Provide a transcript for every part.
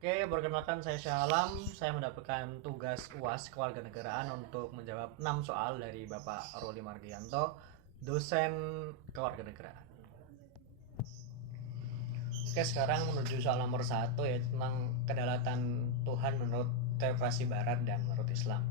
Oke, perkenalkan saya Syalam. Saya mendapatkan tugas UAS Kewarganegaraan untuk menjawab 6 soal dari Bapak Roli Margianto, dosen Kewarganegaraan. Oke, sekarang menuju soal nomor 1, yaitu tentang kedaulatan Tuhan menurut teokrasi Barat dan menurut Islam.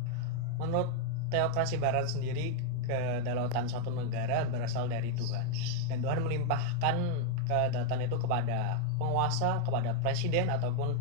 Menurut teokrasi Barat sendiri, kedaulatan suatu negara berasal dari Tuhan, dan Tuhan melimpahkan kedaulatan itu kepada penguasa, kepada presiden ataupun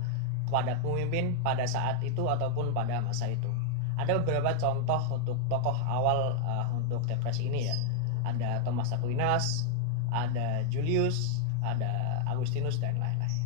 kepada pemimpin pada saat itu ataupun pada masa itu. Ada beberapa contoh untuk tokoh awal untuk teokrasi ini ya. Ada Thomas Aquinas, ada Julius, ada Agustinus dan lain-lain.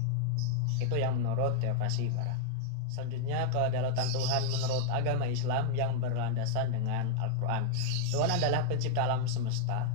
Itu yang menurut teokrasi Barat. Selanjutnya, kedaulatan Tuhan menurut agama Islam yang berlandasan dengan Al-Quran. Tuhan adalah pencipta alam semesta.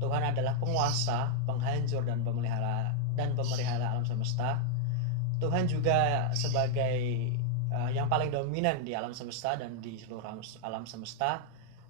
Tuhan adalah penguasa, penghancur dan pemelihara alam semesta. Tuhan juga sebagai yang paling dominan di alam semesta dan di seluruh alam semesta,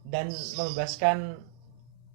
dan membebaskan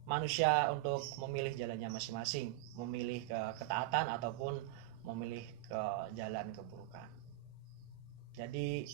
manusia untuk memilih jalannya masing-masing, memilih ke ketaatan ataupun memilih ke jalan keburukan. Jadi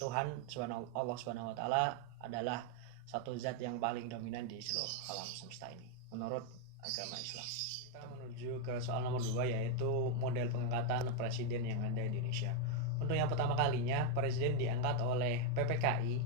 Tuhan Allah Subhanahu wa taala adalah satu zat yang paling dominan di seluruh alam semesta ini menurut agama Islam. Kita menuju ke soal nomor 2, yaitu model pengangkatan presiden yang ada di Indonesia. Untuk yang pertama kalinya, presiden diangkat oleh PPKI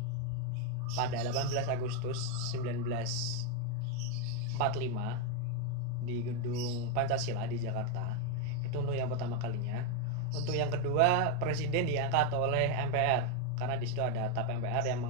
pada 18 Agustus 1945 di Gedung Pancasila di Jakarta. Itu untuk yang pertama kalinya. Untuk yang kedua, presiden diangkat oleh MPR karena di situ ada tap MPR yang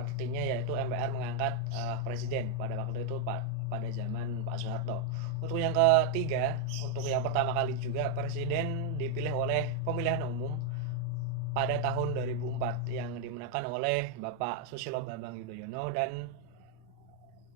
artinya yaitu MPR mengangkat presiden pada waktu itu pada zaman Pak Soeharto. Untuk yang ketiga, untuk yang pertama kali juga presiden dipilih oleh pemilihan umum pada tahun 2004 yang dimenangkan oleh Bapak Susilo Bambang Yudhoyono dan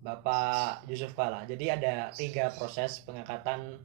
Bapak Yusuf Kala. Jadi ada 3 proses pengangkatan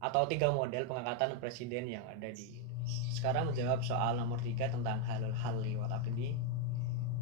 atau 3 model pengangkatan presiden yang ada di Indonesia. Sekarang menjawab soal nomor 3 tentang halul halli wal aqdi.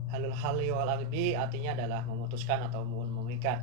Halul halli wal aqdi artinya adalah memutuskan atau memikat.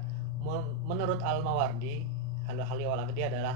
Menurut Al-Mawardi, halul halli wal aqdi adalah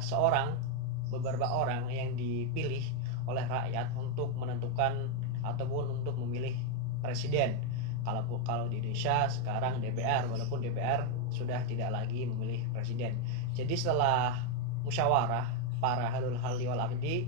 beberapa orang yang dipilih oleh rakyat untuk menentukan ataupun untuk memilih presiden. Kalau di Indonesia sekarang DPR, walaupun DPR sudah tidak lagi memilih presiden. Jadi setelah musyawarah para halul halli wal aqdi,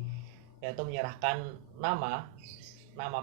yaitu menyerahkan nama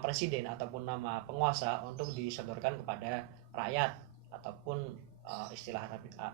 presiden ataupun nama penguasa untuk disodorkan kepada rakyat ataupun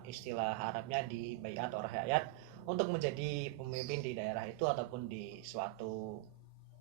istilah Arabnya dibaiat oleh rakyat untuk menjadi pemimpin di daerah itu ataupun di suatu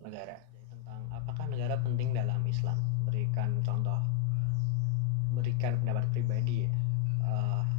negara. Tentang apakah negara penting dalam Islam, berikan pendapat pribadi ya.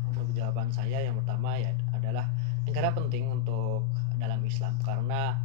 Untuk jawaban saya yang pertama ya adalah negara penting untuk dalam Islam karena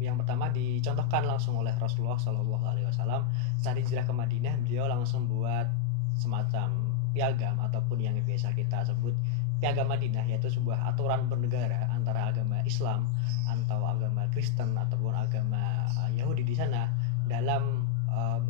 yang pertama dicontohkan langsung oleh Rasulullah Shallallahu Alaihi Wasallam saat hijrah ke Madinah. Beliau langsung buat semacam piagam ataupun yang biasa kita sebut piagam Madinah, yaitu sebuah aturan bernegara antara agama Islam atau agama Kristen ataupun agama Yahudi di sana dalam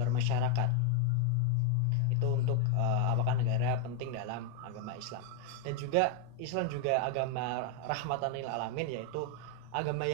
bermasyarakat. Itu untuk apakah negara penting dalam agama Islam. Dan juga Islam juga agama rahmatan lil alamin, yaitu agama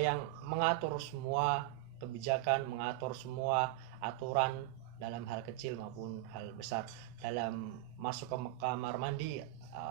yang mengatur semua kebijakan, mengatur semua aturan dalam hal kecil maupun hal besar, dalam masuk ke kamar mandi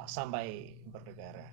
sampai bernegara.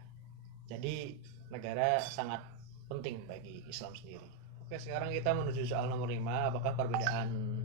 Jadi negara sangat penting bagi Islam sendiri. Oke, sekarang kita menuju soal nomor 5, apakah perbedaan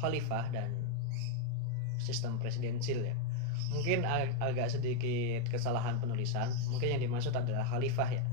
khalifah dan sistem presidensil ya. Mungkin agak sedikit kesalahan penulisan. Mungkin yang dimaksud adalah khalifah ya.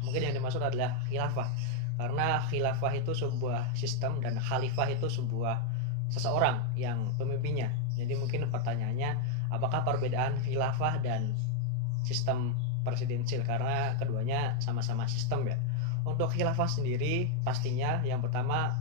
Mungkin yang dimaksud adalah khilafah. Karena khilafah itu sebuah sistem dan khalifah itu sebuah seseorang yang pemimpinnya. Jadi mungkin pertanyaannya, apakah perbedaan khilafah dan sistem presidensil, karena keduanya sama-sama sistem ya. Untuk khilafah sendiri pastinya yang pertama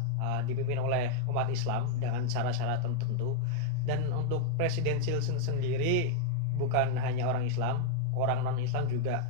dipimpin oleh umat Islam dengan cara-cara tertentu. Dan untuk presidensil sendiri bukan hanya orang Islam, orang non Islam juga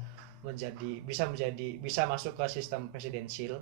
bisa masuk ke sistem presidensil.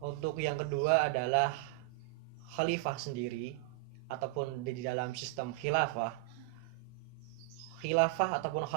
Untuk yang kedua adalah khalifah sendiri ataupun di dalam sistem khilafah ataupun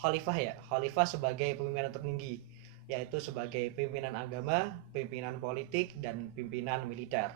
khalifah ya. Khalifah sebagai pemimpinan tertinggi yaitu sebagai pimpinan agama, pimpinan politik, dan pimpinan militer.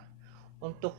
Untuk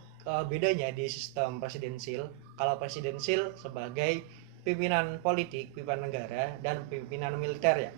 bedanya di sistem presidensil, kalau presidensil sebagai pimpinan politik, pimpinan negara, dan pimpinan militer ya.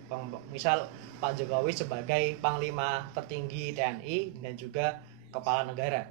Misal Pak Jokowi sebagai panglima tertinggi TNI dan juga kepala negara.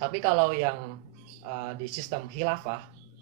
Tapi kalau yang di sistem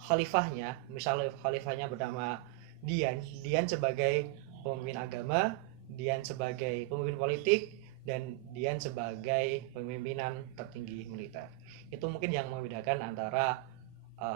khalifahnya, misalnya khalifahnya bernama Dian sebagai pemimpin agama, Dian sebagai pemimpin politik, dan Dian sebagai pemimpinan tertinggi militer. Itu mungkin yang membedakan antara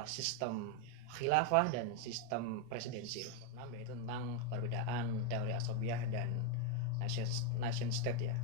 sistem khilafah dan sistem presidensil. Yaitu tentang perbedaan teori asobiah dan nation state ya.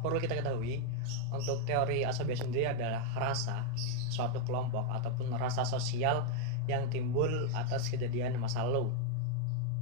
Perlu kita ketahui, untuk teori asobiah sendiri adalah rasa suatu kelompok ataupun rasa sosial yang timbul atas kejadian masa lalu.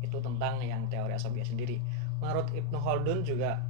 Itu tentang yang teori asobiah sendiri. Menurut Ibnu Khaldun juga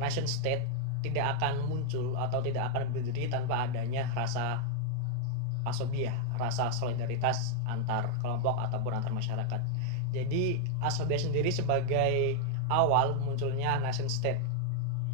nation state tidak akan muncul atau tidak akan berdiri tanpa adanya rasa asobiah, rasa solidaritas antar kelompok ataupun antar masyarakat. Jadi asobiah sendiri sebagai awal munculnya nation state.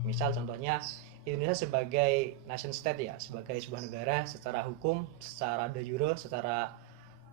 Misal contohnya Indonesia sebagai nation state ya, sebagai sebuah negara secara hukum, secara de jure, secara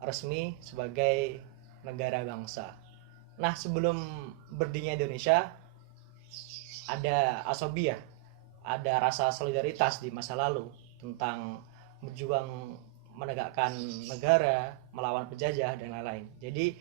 resmi sebagai negara bangsa. Nah, sebelum berdirinya Indonesia ada asobiah, ada rasa solidaritas di masa lalu tentang berjuang menegakkan negara, melawan penjajah dan lain-lain. Jadi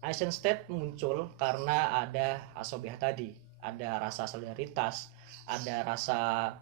nation state muncul karena ada asobiah tadi, ada rasa solidaritas, ada rasa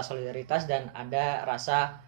solidaritas dan ada rasa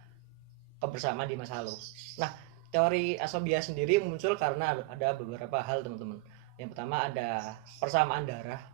kebersamaan di masa lalu. Nah, teori asobiah sendiri muncul karena ada beberapa hal, teman-teman. Yang pertama ada persamaan darah,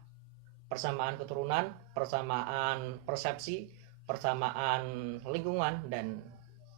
persamaan keturunan, persamaan persepsi, persamaan lingkungan, dan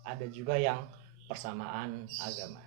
ada juga yang persamaan agama.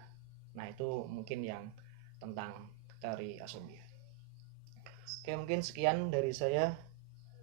Nah, itu mungkin yang tentang teori asobiah. Oke, mungkin sekian dari saya.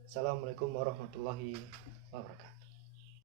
Assalamualaikum warahmatullahi wabarakatuh.